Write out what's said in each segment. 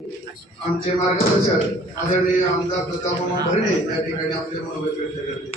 आमचे मार्गदर्शक आदरणीय आमदार प्रतापराव भरणे या ठिकाणी आपले मनोगत व्यक्त करते।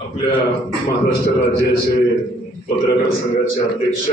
आपल्या महाराष्ट्र राज्याचे पत्रकार संघाचे अध्यक्ष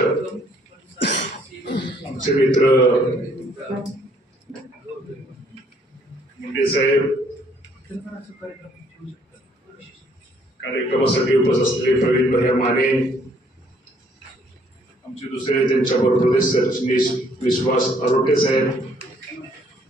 आमचे मित्र मुंडे साहेब, कार्यक्रमासाठी उपस्थित असलेले प्रवीण भैया माने, आमचे दुसरे त्यांच्याबरोबर प्रदेश सरचिटणीस विश्वास अरोटे साहेब,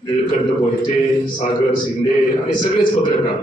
नीलकंठ मोहिते, सागर शिंदे आणि सगळेच पत्रकार,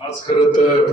आज खरं तर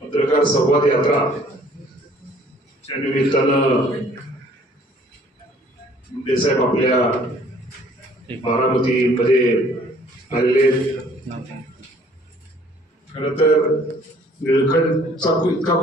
पत्रकार संवाद यात्रा च्या निमित्तानं मुंडे साहेब आपल्या बारामती मध्ये आलेले। खरं तर निलखंठचा इतका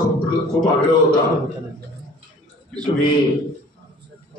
खूप आग्रह होता की तुम्ही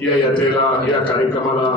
या यात्रेला, या कार्यक्रमाला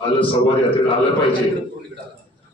आलं, संवाद यात्रेला आलं पाहिजे।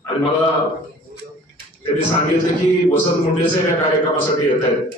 आणि मला त्यांनी सांगितलं की वसंत मुंडे साहेब या कार्यक्रमासाठी येत आहेत।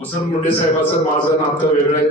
वसंत मुंडे साहेबांचं माझं नातं वेगळं आहे।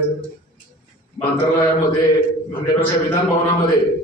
मंत्रालयामध्ये म्हणण्यापेक्षा विधान भवनामध्ये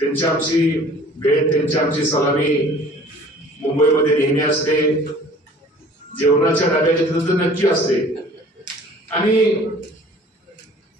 त्यांची आमची भेट, त्यांची आमची सलामी मुंबईमध्ये नेहमी असते, जेवणाच्या डब्याच्या तिथं तर नक्की असते। आणि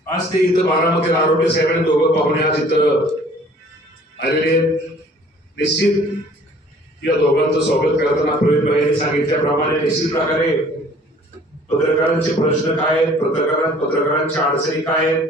आज ते इथं बारामती आरोटे साहेब आणि दोघं पाहुणे आज इथं आलेले। निश्चित या दोघांचं स्वागत करताना प्रवीण भाईंनी सांगितल्याप्रमाणे निश्चित प्रकारे पत्रकारांचे प्रश्न काय आहेत, पत्रकारांच्या अडचणी काय आहेत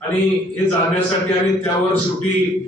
आणि हे जाणण्यासाठी आणि त्यावर शेवटी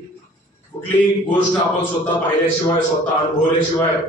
कुठलीही गोष्ट आपण स्वतः पाहिल्याशिवाय, स्वतः अनुभवल्याशिवाय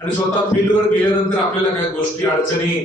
आणि स्वतः फील्डवर गेल्यानंतर आपल्याला काही गोष्टी अडचणी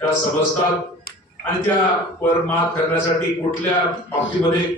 त्या समजतात आणि त्यावर मात करण्यासाठी कुठल्या बाबतीमध्ये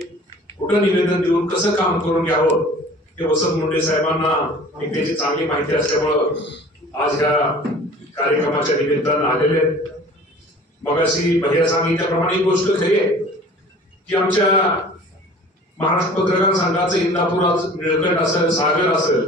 कुठं निवेदन देऊन कसं काम करून घ्यावं हे वसंत मुंडे साहेबांना त्याची चांगली माहिती असल्यामुळं आज ह्या कार्यक्रमाच्या निमित्तानं आलेले। मगाशी भैया सांगितल्याप्रमाणे ही गोष्ट खरी आहे की आमच्या महाराष्ट्र पत्रकार संघाचं इंदापूर निळकंठ असेल, सागर असेल,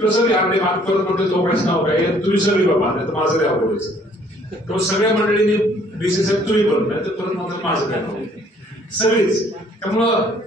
कसं अर्धे मागपर्यंत म्हणते तो काहीच नाव काय तुम्ही सगळी बाबा, नाही तर माझं काय बोलायचं, तो सगळ्या मंडळींनी बीसी साहेब तुम्ही पण, नाही तर परत म्हणतात माझं काय नाव, सगळीच। त्यामुळं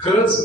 खरंच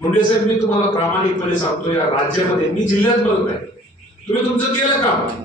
मुंडे साहेब, मी तुम्हाला प्रामाणिकपणे सांगतो, या राज्यामध्ये मी जिल्ह्यात बोलत नाही, तुम्ही तुमचं केलं काम।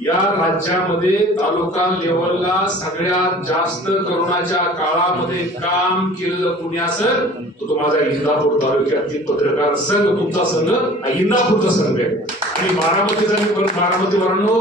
या राज्यामध्ये तालुका लेवलला सगळ्यात जास्त करोनाच्या काळामध्ये काम केलेलं कुणी असेल तो माझा इंदापूर तालुक्यातील पत्रकार संघ, तुमचा संघ इंदापूरचा संघ आहे। आणि बारामतीवरांनो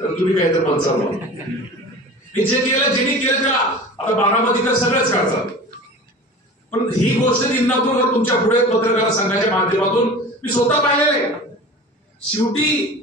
तुम्ही काहीतरी म्हणसाल, मी जे केलं, ज्यांनी केलं त्याला आता बारामतीकर सगळंच करतात, पण ही गोष्ट इंदापूरवर तुमच्या पुढे पत्रकार संघाच्या माध्यमातून मी स्वतः पाहिलेले। शेवटी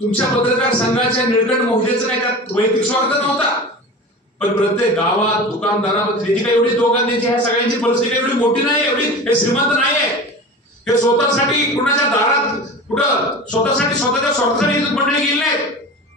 तुमच्या पत्रकार संघाच्या निळकंठ मोहितेचं काय त्यात वैयक्तिक स्वार्थ नव्हता, पण प्रत्येक गावात, दुकानदारामध्ये त्याची काही एवढी दोघांची ह्या सगळ्यांची परिस्थिती एवढी मोठी नाही, एवढी हे श्रीमंत नाहीये, हे स्वतःसाठी कुणाच्या दारात कुठं स्वतःच्या स्वार्थासाठी मंडळी गेली नाहीत,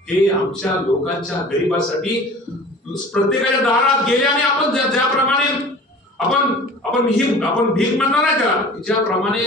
हे आमच्या लोकांच्या गरिबांसाठी प्रत्येकाच्या दारात गेले। आणि आपण ज्याप्रमाणे आपण भीक म्हणणार नाही त्याला, ज्याप्रमाणे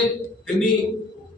त्यांनी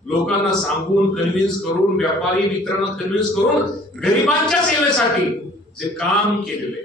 लोकांना सांगून, कन्व्हिन्स करून, व्यापारी मित्रांना कन्व्हिन्स करून गरिबांच्या सेवेसाठी जे काम केलेले,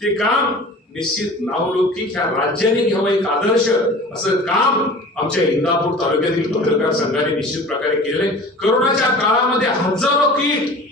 ते काम निश्चित नावलौकिक ह्या राज्याने घ्यावं, एक आदर्श असं काम आमच्या इंदापूर तालुक्यातील पत्रकार संघाने निश्चित प्रकारे केलेले। करोनाच्या काळामध्ये हजारो किट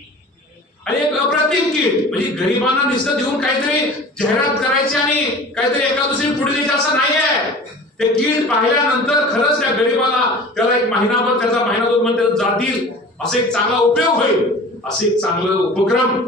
आणि एक अप्रतिम किट, म्हणजे गरिबांना नुसतं देऊन काहीतरी जाहिरात करायची आणि काहीतरी एका दुसरी पुढे द्यायची असं नाहीये। ते किट पाहिल्यानंतर खरंच त्या गरिबाला त्याला एक महिनाभर, त्याचा महिना 2 महिने जातील असं एक चांगला उपयोग होईल, असं एक चांगलं उपक्रम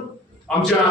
आमच्या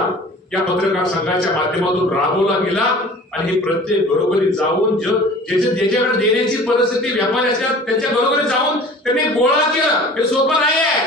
या पत्रकार संघाच्या माध्यमातून राबवला गेला। आणि हे प्रत्येक घरोघरी जाऊन ज्याच्याकडे देण्याची परिस्थिती व्यापारी असतात त्यांच्या घरोघरी जाऊन त्यांनी गोळा केलं, हे सोपं नाहीये,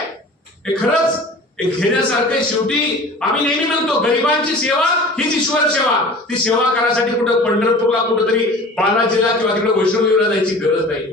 हे खरंच एक घेण्यासारखं। शेवटी आम्ही नेहमी म्हणतो गरिबांची सेवा हीच ईश्वर सेवा, ती सेवा करायसाठी कुठं पंढरपूरला, कुठंतरी बालाजीला किंवा तिकडे वैष्णवदेवीला जायची गरज नाही,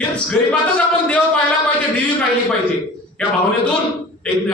हेच गरिबातच आपण देव पाहिला पाहिजे, देवी पाहिली पाहिजे। या भावनेतून एक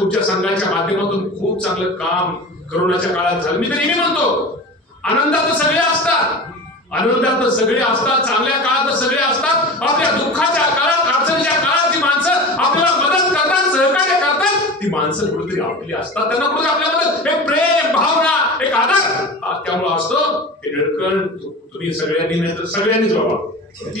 तुमच्या संघाच्या माध्यमातून खूप चांगलं काम करोनाच्या काळात झालं। मी तर नेहमी म्हणतो आनंदात सगळे असतात, आनंदात सगळे असतात, चांगल्या काळात सगळे असतात, आपल्या दुःखाच्या काळात, अडचणीच्या काळात ती माणसं आपल्याला मदत करतात, सहकार्य करतात, ती माणसं कुठेतरी आपली असतात, त्यांना कुठेतरी आपल्याबद्दल एक प्रेम, भावना, एक आदर त्यामुळे असतो. हे निळकंठ तुम्ही सगळ्यांनी, नाही तर सगळ्यांनीच बाबा, ती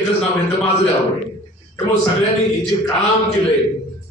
एकच नाव आहे माझं द्यावं. त्यामुळे सगळ्यांनी हे जे काम केलंय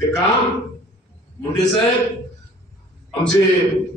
ते काम मुंडे साहेब, आमचे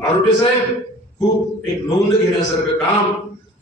आरोटे साहेब, खूप एक नोंद घेण्यासारखं काम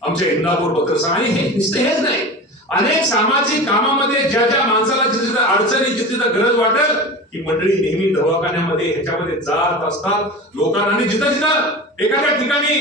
आमच्या इंदापूर पत्रसंघ. आणि हे नुसतं हेच नाही, अनेक सामाजिक कामामध्ये ज्या ज्या माणसाला जिथे अडचणी, जिथे गरज वाटेल, ही मंडळी नेहमी दवाखान्यामध्ये ह्याच्यामध्ये जात असतात लोकांना. आणि जिथं जिथं एखाद्या ठिकाणी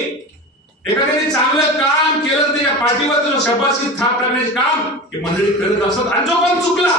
एखाद्याने चांगलं काम केलं तर या पाठीवर शब्बाशी थाप टाकण्याचे काम ही मंडळी करत असतात. आणि जो कोण चुकला,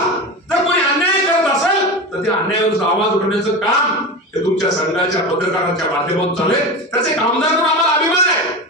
जर कोणी अन्याय करत असेल तर त्या अन्यायावर आवाज उठवण्याचं काम हे तुमच्या संघाच्या पत्रकारांच्या माध्यमातून चालेल. त्याचे कामदार म्हणून आम्हाला अभिमान आहे.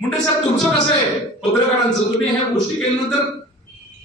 मुंडे साहेब, तुमचं कसं आहे पत्रकारांचं, तुम्ही ह्या गोष्टी केल्यानंतर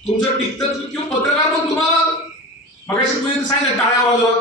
तुमचं टिकतं किंवा पत्रकार पण तुम्हाला मगाशी तुम्ही सांगितलं टाळ्या वाजवा,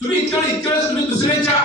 तुम्ही इतक्या वेळेस तुम्ही दुसऱ्यांच्या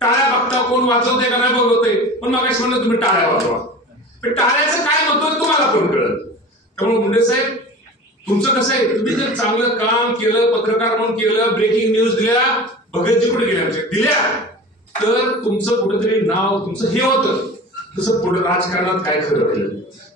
टाळ्या बघता, कोण वाजवते का नाही बघवते, पण मगाशी म्हणलं तुम्ही टाळ्या वाजवा. पण टाळ्याचं काय महत्व तुम्हाला पण कळत. त्यामुळे मुंडे साहेब, तुमचं कसं आहे, तुम्ही जर चांगलं काम केलं, पत्रकार म्हणून केलं, ब्रेकिंग न्यूज दिल्या, भगतजी कुठे गेल्या दिल्या, तर तुमचं कुठेतरी नाव तुमचं हे होतं. तसं पुढे राजकारणात काय खरं राहिलं,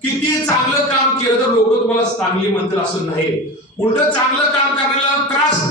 किती चांगलं काम केलं तर लोक तुम्हाला चांगली म्हणतील असं नाही. उलट चांगलं काम करण्याला त्रास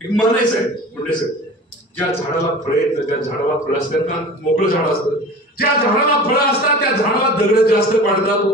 एक म्हणायचं आहे. मुंडे साहेब, ज्या झाडाला फळ येतं, ज्या झाडाला फळ असतात ना, मोकळं झाड असतं, ज्या झाडाला फळं असतात त्या झाडाला दगड जास्त पडतात.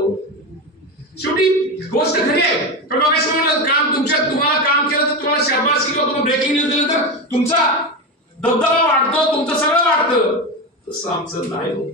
शेवटी गोष्ट खरी आहे. पण म्हणलं काम तुम्हाला काम केलं तर तुम्हाला शाबासकी किंवा तुम्हाला ब्रेकिंग न्यूज दिलं तर तुमचा दबदबा वाढतो, तुमचं सगळं वाढतं. तसं आमचं नाही होत.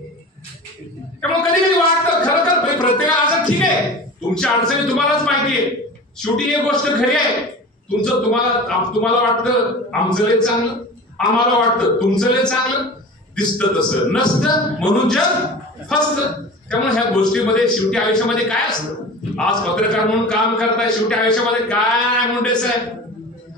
त्यामुळे कधी कधी वाटतं खरं प्रत्येकाला असं ठीक आहे, तुमच्या अडचणी तुम्हालाच माहितीये. शेवटी एक गोष्ट खरी आहे, तुमचं तुम्हाला वाटतं आमचं लय चांगलं, आम्हाला वाटतं तुमचं लय चांगलं, दिसतं तसं नसतं, म्हणून जग फसतं. त्यामुळे ह्या गोष्टीमध्ये शेवटी आयुष्यामध्ये काय असतं, आज पत्रकार म्हणून काम करताय, शेवटी आयुष्यामध्ये काय मुंडे साहेब,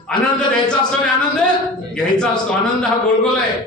आनंद द्यायचा असतो आणि आनंद घ्यायचा असतो. आनंद हा गोलगोल आहे.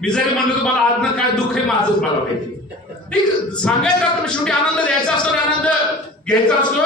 मी जरी म्हणलं तुम्हाला आजनं काय दुःख आहे माझंच मला माहिती, सांगायचं तुम्ही शेवटी आनंद द्यायचा असतो आणि आनंद घ्यायचा असतो.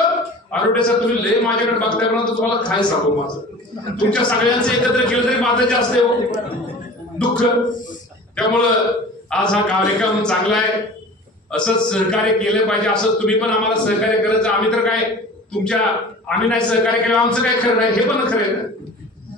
आरोग्य साहेब, तुम्ही लय माझ्याकडे बघताय म्हणून तुम्हाला काय सांगू, माझं तुमच्या सगळ्यांचं एकत्र केलं तरी माझं जास्त दुःख. त्यामुळं आज हा कार्यक्रम चांगला आहे, असंच सहकार्य केलं पाहिजे. असंच तुम्ही पण आम्हाला सहकार्य करायचं. आम्ही तर काय आम्ही नाही सहकार्य केलं, आमचं काय खरं नाही, हे पण खरं आहे ना.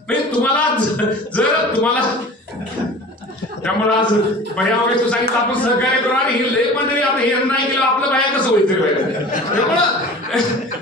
म्हणजे तुम्हाला जर तुम्हाला त्यामुळे आज भया वगैरे सांगितलं आपण सहकार्य करू, आणि हे लय मंडळी आता हे नाही केलं आपलं भया कसं व्हायचं.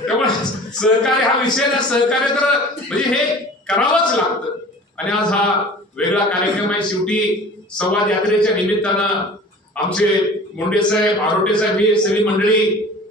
त्यामुळे सहकार्य हा विषय ना, सहकार्य तर म्हणजे हे करावंच लागतं. आणि आज हा वेगळा कार्यक्रम आहे. शेवटी संवाद यात्रेच्या निमित्तानं आमचे मुंडे साहेब, आरोटे साहेब ही सगळी मंडळी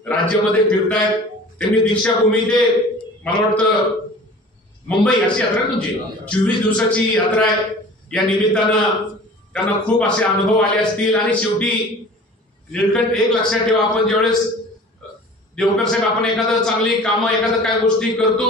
राज्यामध्ये फिरतायत. त्यांनी दीक्षाभूमी ते मला वाटतं मुंबई अशी यात्रा तुमची 24 दिवसाची यात्रा आहे. या निमित्तानं त्यांना खूप असे अनुभव आले असतील. आणि शेवटी निळकंठ एक लक्षात ठेवा, आपण ज्यावेळेस देवकर साहेब आपण एखादं चांगली कामं एखादं काय गोष्टी करतो,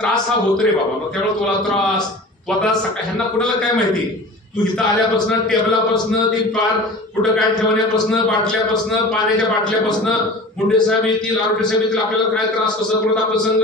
त्रास हा होत रे बाबा. मग त्यावेळेस तुला त्रास स्वतः ह्यांना कुणाला काय माहिती, तू इथं आल्यापासून टेबलापासून ती पार कुठं काय ठेवण्यापासून, बाटल्यापासून, पाण्याच्या बाटल्यापासून मुंडे साहेब येतील, आरोग्य साहेब येतील, आपल्याला काय त्रास कसं करत आपलं संघ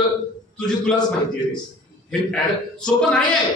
तुलाच माहिती आहे. हे सोपं नाही आहे.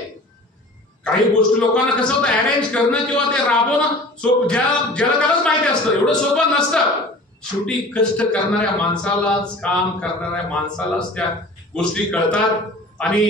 काही गोष्टी लोकांना कसं होतं, अरेंज करणं किंवा ते राबवणं ज्याला त्यालाच माहिती असतं, एवढं सोपं नसतं. शेवटी कष्ट करणाऱ्या माणसालाच, काम करणाऱ्या माणसालाच त्या गोष्टी कळतात. आणि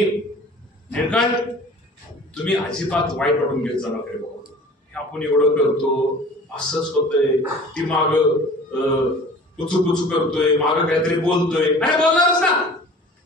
निळकंठ, तुम्ही अजिबात वाईट वाटून घेत जाणार काय बाबा, हे आपण एवढं करतो, असंच होतंय, ती माग कुचू करतोय, माग काहीतरी बोलतोय, अरे बोलणारच ना.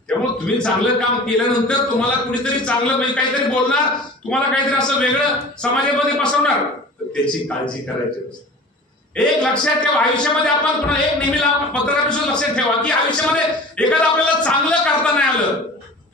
त्यामुळे तुम्ही चांगलं काम केल्यानंतर तुम्हाला कुणीतरी चांगलं काहीतरी बोलणार, तुम्हाला काहीतरी असं वेगळं समाजामध्ये पसरवणार, तर त्याची काळजी करायची नसते. एक लक्षात ठेवा, आयुष्यामध्ये आपण पुन्हा एक नेहमीला पत्रकारांपासून लक्षात ठेवा की आयुष्यामध्ये एखादं आपल्याला चांगलं करता नाही आलं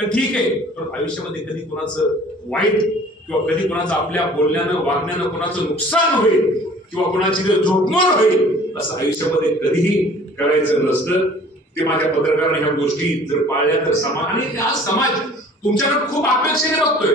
तर ठीक आहे, पण आयुष्यामध्ये कधी कुणाचं वाईट किंवा कधी कुणाचं आपल्या बोलण्यानं वागण्यानं कुणाचं नुकसान होईल किंवा कुणाची झोपमोड होईल असं आयुष्यामध्ये कधीही करायचं नसतं. ते माझ्या पत्रकारांनी ह्या गोष्टी जर पाळल्या तर समाज, आणि हा समाज तुमच्याकडे खूप अपेक्षेने बघतोय.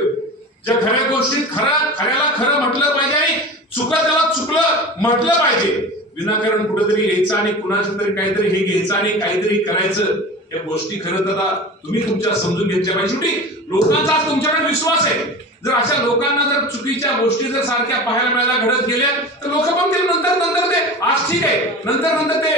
ज्या खऱ्या गोष्टीत खऱ्याला खरं म्हटलं पाहिजे आणि चुका त्याला चुकलं म्हटलं पाहिजे. विनाकारण कुठेतरी यायचं आणि कुणाचं तरी काहीतरी हे घ्यायचं आणि काहीतरी करायचं, या गोष्टी खरं तर आता तुम्ही तुमच्या समजून घेतल्या पाहिजे. शेवटी लोकांचा आज तुमच्याकडे विश्वास आहे. जर अशा लोकांना जर चुकीच्या गोष्टी जर सारख्या पाहायला मिळायला घडत गेल्या तर लोक पण ते नंतर ते आज ठीक आहे नंतर ते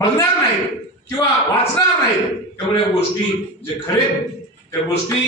बघणार नाहीत किंवा वाचणार नाहीत. त्यामुळे गोष्टी जे खरे त्या गोष्टी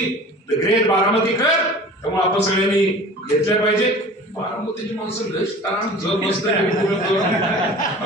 द ग्रेट बारामतीकर त्यामुळे आपण सगळ्यांनी घेतल्या पाहिजे. बारामतीची माणसं मस्त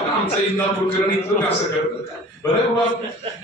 आमचं इंदापूरकर इतकं असं करतात. बरं बाबा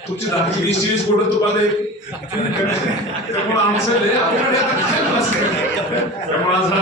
तुमची 10-20 कोटी तुपात आहे त्यामुळे आमचं त्यामुळे असा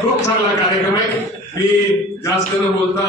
खूप चांगला कार्यक्रम आहे. मी जास्त न बोलता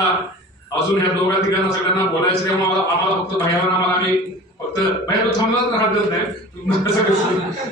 अजून ह्या दोघा तिघांना सगळ्यांना बोलायचं त्यामुळे आम्हाला फक्त बाहेर आम्ही फक्त बाहेर थांबला तर हरकत नाही.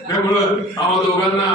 त्यामुळं आम्हाला दोघांना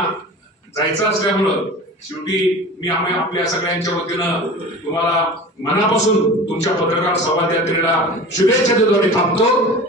जायचं असल्यामुळं शेवटी मी आपल्या सगळ्यांच्या वतीनं तुम्हाला मनापासून तुमच्या पत्रकार संवाद यात्रेला शुभेच्छा देतो आणि थांबतो.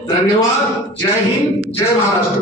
धन्यवाद. जय हिंद, जय महाराष्ट्र.